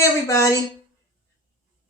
Hey everybody,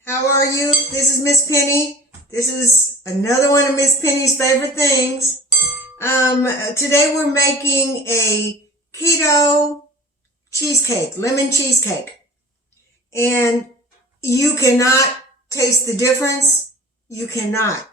how are you? This is Miss Penny. This is another one of Miss Penny's favorite things. Today we're making a keto cheesecake, lemon cheesecake. And you cannot taste the difference. You cannot.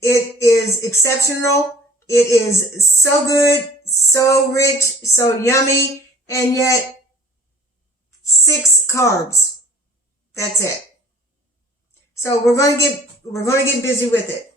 It is exceptional. It is so good, so rich, so yummy, and yet 6 carbs. That's it. So we're going to get busy with it.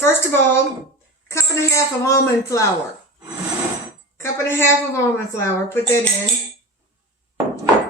First of all, 1.5 cups of almond flour. 1.5 cups of almond flour. Put that in.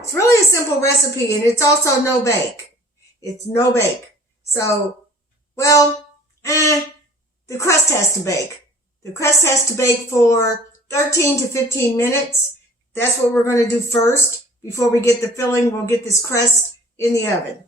It's really a simple recipe, and it's also no bake. It's no bake. So, well, the crust has to bake. The crust has to bake for 13 to 15 minutes. That's what we're going to do first. Before we get the filling, we'll get this crust in the oven.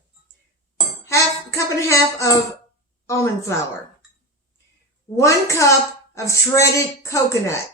1.5 cups of almond flour. 1 cup of shredded coconut.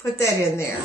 Put that in there.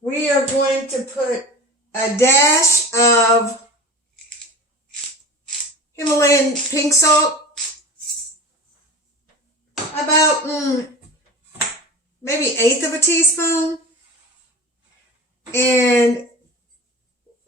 We are going to put a dash of Himalayan pink salt. About maybe 1/8 of a teaspoon. And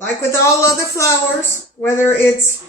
like with all other flours, whether it's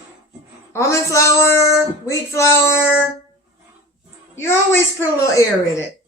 almond flour, wheat flour, you always put a little air in it.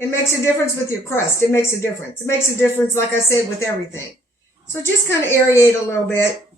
It makes a difference with your crust. It makes a difference. It makes a difference, like I said, with everything. So just kind of aerate a little bit.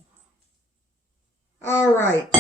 All right.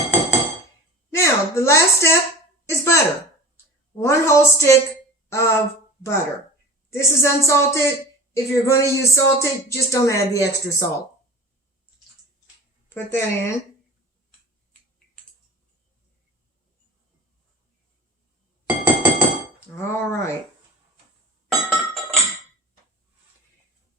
Now, the last step is butter. 1 whole stick of butter. This is unsalted. If you're going to use salted, just don't add the extra salt. Put that in. All right.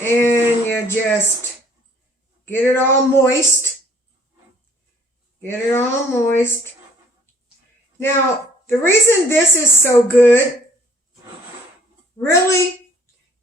And you just get it all moist. Get it all moist. Now, the reason this is so good really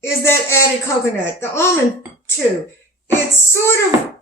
is that added coconut. The almond too. It's sort of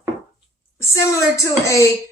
similar to a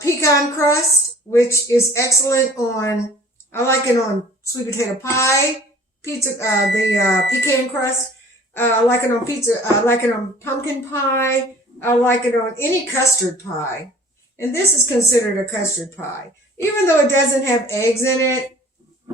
pecan crust, which is excellent on, I like it on sweet potato pie, pizza, the pecan crust. I like it on pizza. I like it on pumpkin pie. I like it on any custard pie. And this is considered a custard pie. Even though it doesn't have eggs in it,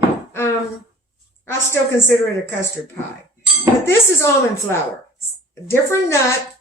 I still consider it a custard pie. But this is almond flour. Different nut,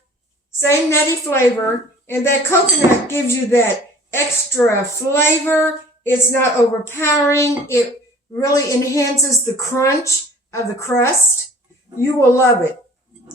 same nutty flavor, and that coconut gives you that extra flavor. It's not overpowering. It really enhances the crunch of the crust. You will love it.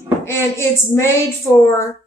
And it's made for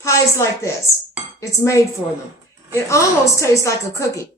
pies like this. It's made for them. It almost tastes like a cookie.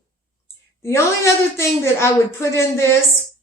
The only other thing that I would put in this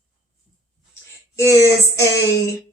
is a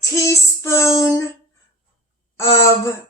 teaspoon of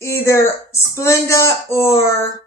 either Splenda or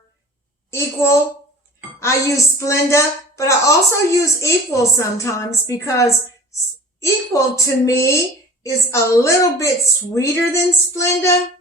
Equal. I use Splenda, but I also use Equal sometimes because Equal to me is a little bit sweeter than Splenda.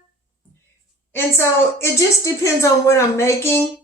And so it just depends on what I'm making.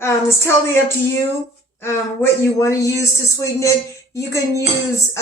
It's totally up to you what you want to use to sweeten it. You can use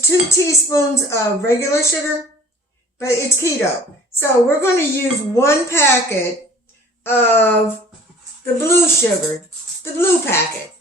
2 teaspoons of regular sugar, but it's keto. So we're going to use 1 packet of the blue sugar, the blue packet,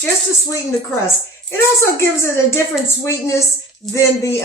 just to sweeten the crust. It also gives it a different sweetness than the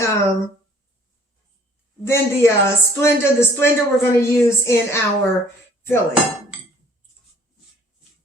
Splenda. The Splenda we're going to use in our filling.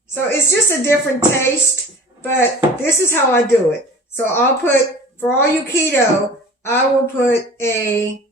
So it's just a different taste, but this is how I do it. So I'll put, for all you keto, I will put a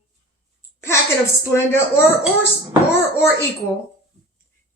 packet of Splenda or Equal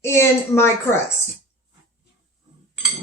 in my crust.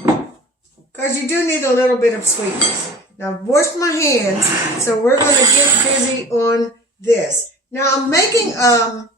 Because you do need a little bit of sweetness. Now I've washed my hands, so we're going to get busy on this. Now I'm making a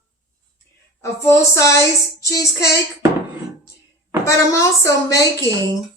a full-size cheesecake, but I'm also making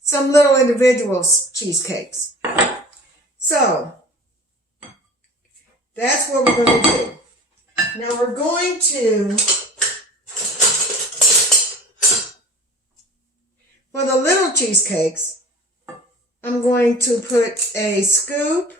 some little individual cheesecakes. So, that's what we're going to do. Now we're going to, for the little cheesecakes, I'm going to put a scoop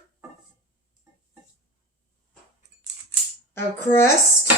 of crust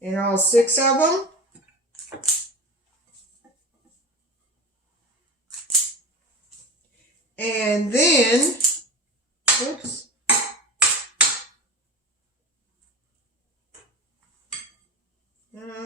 in all 6 of them. And then, oops.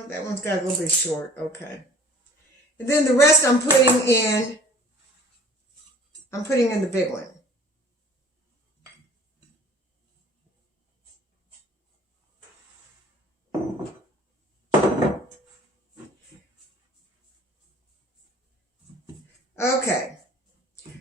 That one's got a little bit short. Okay. And then the rest I'm putting in the big one. Okay.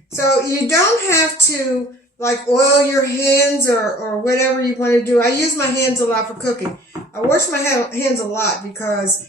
So you don't have to like oil your hands or whatever you want to do. I use my hands a lot for cooking. I wash my hands a lot because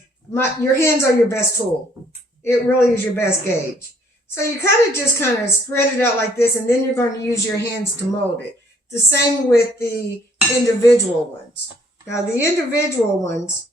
your hands are your best tool. It really is your best gauge. So you kind of spread it out like this, and then you're going to use your hands to mold it. The same with the individual ones. Now the individual ones,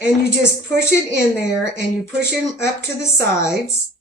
and you just push it in there and you push it up to the sides.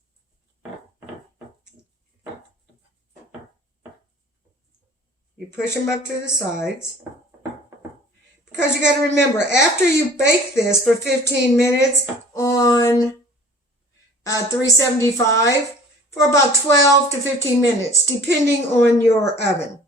You push them up to the sides. Because you got to remember, after you bake this for 15 minutes on 375, for about 12 to 15 minutes, depending on your oven.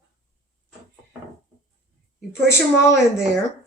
You push them all in there.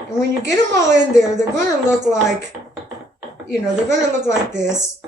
And when you get them all in there, they're going to look like, they're going to look like this.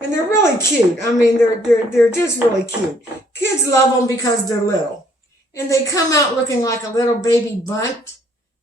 And they're really cute. I mean, they're just really cute. Kids love them because they're little. And they come out looking like a little baby bunt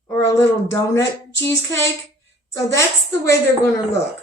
or a little donut cheesecake. So that's the way they're going to look.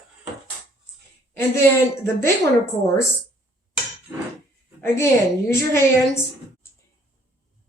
And then the big one, of course, again, use your hands.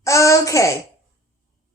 Okay.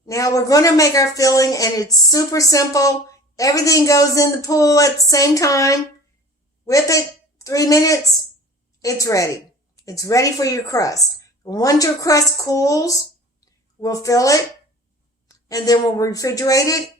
Now we're going to make our filling, and it's super simple. Everything goes in the pool at the same time. Whip it. 3 minutes, it's ready. It's ready for your crust. Once your crust cools, we'll fill it, and then we'll refrigerate it.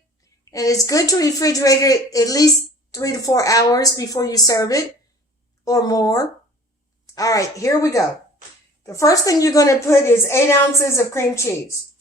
And it's good to refrigerate it at least 3 to 4 hours before you serve it, or more. All right, here we go. The first thing you're going to put is 8 ounces of cream cheese.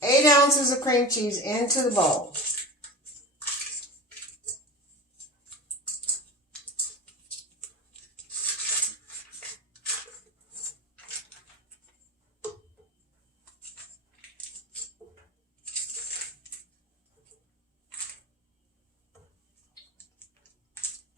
8 ounces of cream cheese into the bowl.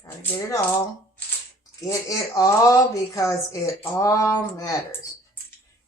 Gotta get it all. Get it all because it all matters.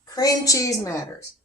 Cream cheese matters.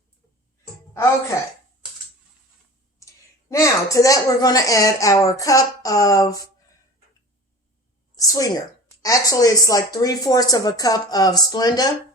Okay. Now, to that we're going to add our cup of sweetener. Actually, it's like 3/4 of a cup of Splenda.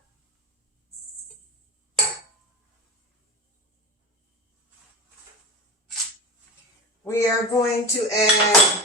We are going to add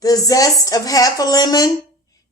the zest of half a lemon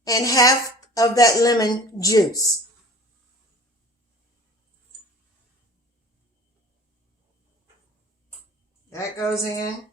and half of that lemon juice. That goes in.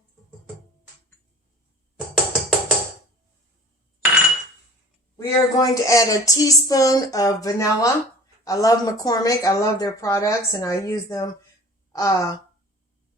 We are going to add a teaspoon of vanilla. I love McCormick. I love their products, and I use them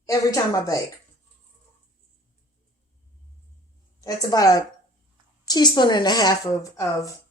every time I bake. That's about a teaspoon and a half of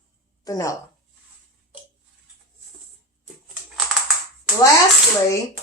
vanilla. Lastly,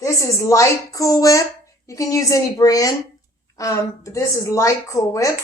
this is light Cool Whip. You can use any brand, but this is light Cool Whip.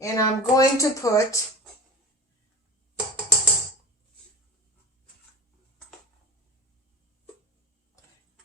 And I'm going to put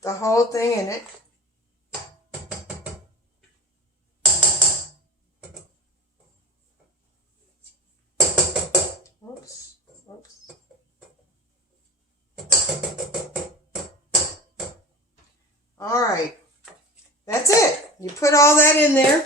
the whole thing in it. All right. That's it. You put all that in there.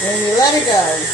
And you let it go.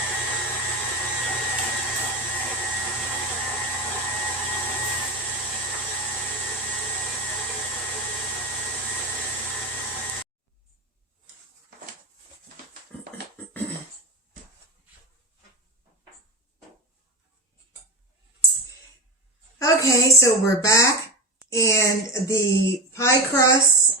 Okay, so we're back, and the pie crusts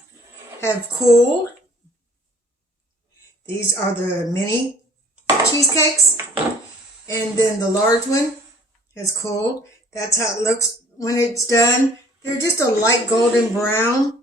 have cooled. These are the mini cheesecakes, and then the large one has cooled. That's how it looks when it's done. They're just a light golden brown,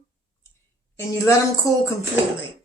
and you let them cool completely.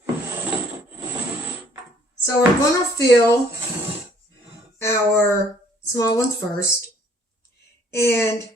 So we're going to fill our small ones first, and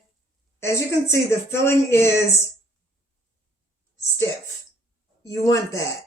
as you can see, the filling is stiff. You want that.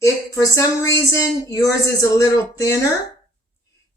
If for some reason yours is a little thinner,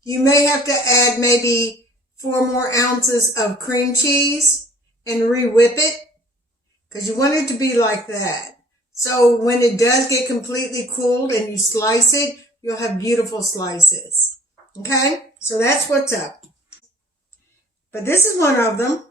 you may have to add maybe 4 more ounces of cream cheese and re-whip it, because you want it to be like that. So when it does get completely cooled and you slice it, you'll have beautiful slices. Okay? So that's what's up. But this is one of them.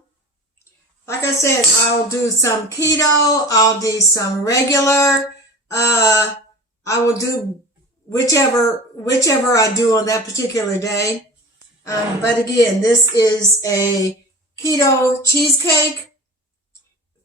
Like I said, I'll do some keto, I'll do some regular, I will do whichever I do on that particular day. But again, this is a keto cheesecake,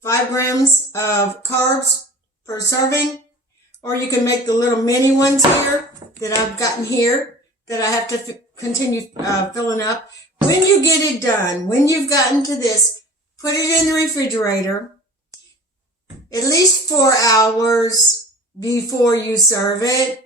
5 grams of carbs per serving, or you can make the little mini ones here that I've gotten here that I have to continue filling up. When you get it done, when you've gotten to this, put it in the refrigerator at least 4 hours before you serve it,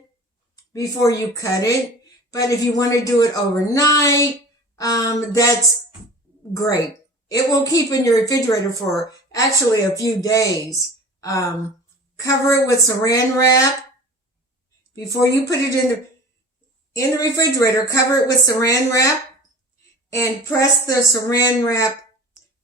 before you cut it. But if you want to do it overnight, that's great. It will keep in your refrigerator for actually a few days. Cover it with saran wrap. Before you put it in the refrigerator, cover it with saran wrap and press the saran wrap.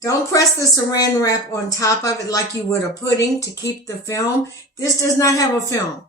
Don't press the saran wrap on top of it like you would a pudding to keep the film. This does not have a film.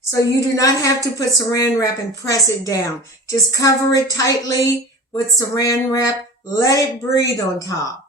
So you do not have to put saran wrap and press it down. Just cover it tightly with saran wrap. Let it breathe on top.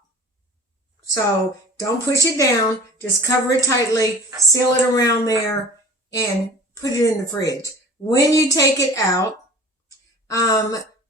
So don't push it down. Just cover it tightly, seal it around there, and put it in the fridge. When you take it out,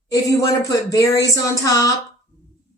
if you want to put berries on top,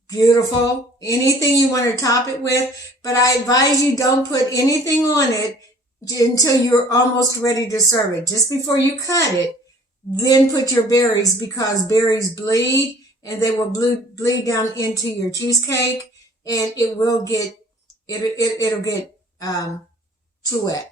beautiful. Anything you want to top it with. But I advise you don't put anything on it until you're almost ready to serve it. Just before you cut it, then put your berries, because berries bleed and they will bleed down into your cheesecake, and it will get, it'll get too wet.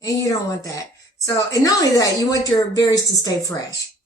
And you don't want that. So, and not only that, you want your berries to stay fresh.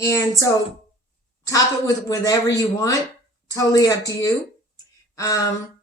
And so top it with whatever you want. Totally up to you.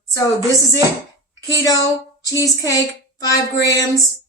So this is it. Keto cheesecake, 5 grams.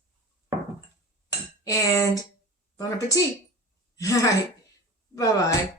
And bon appetit. All right. Bye-bye.